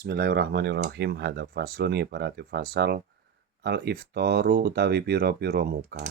Bismillahirrahmanirrahim. Hadap faslun ngibarati fasal al-iftaru utawi pira-pira mukah.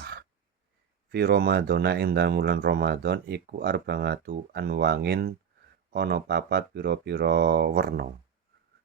Fi Ramadana ing dalem wulan Ramadan iku arbangatu anwangin ana papat pira-pira werna.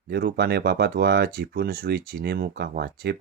Dirupane papat wajibun suwijine mukah wajib.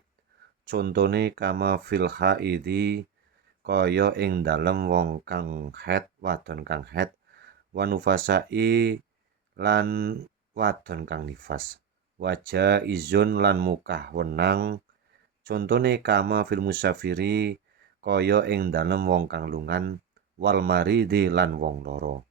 Contone kama fil haidi kaya ing dalem wong kang haid, wadon kang haid, wa nufasai lan wadon kang nifas. Wajah izun lan mukah wenang. Contone kama fil musafiri kaya ing dalem wong kang lungan, wal maridi lan wong lara.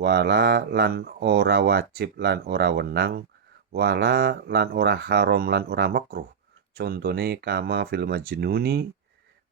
Wala lan ora wajib lan ora wenang, wala lan ora haram lan ora makruh. Contone kama fil majnuni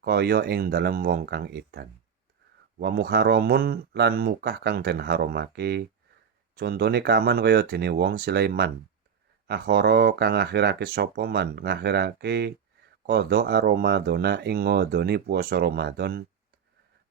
kaya ing dalem wong kang edan. Wa muharramun lan mukah kang den haramake. Contone kaman kaya dene wong Sulaiman. Akhara kang ngakhirake sapa man ngakhirake qadha Ramadhana ing ngodoni puasa Ramadan.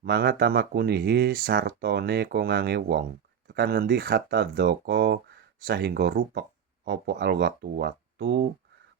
Manga tamakunihi sartane kongange wong. Tekan ngendi khatta dzaka sahingga rupek apa al waktu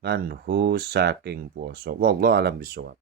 nganhu saking puasa. Wallahu alam bisawab.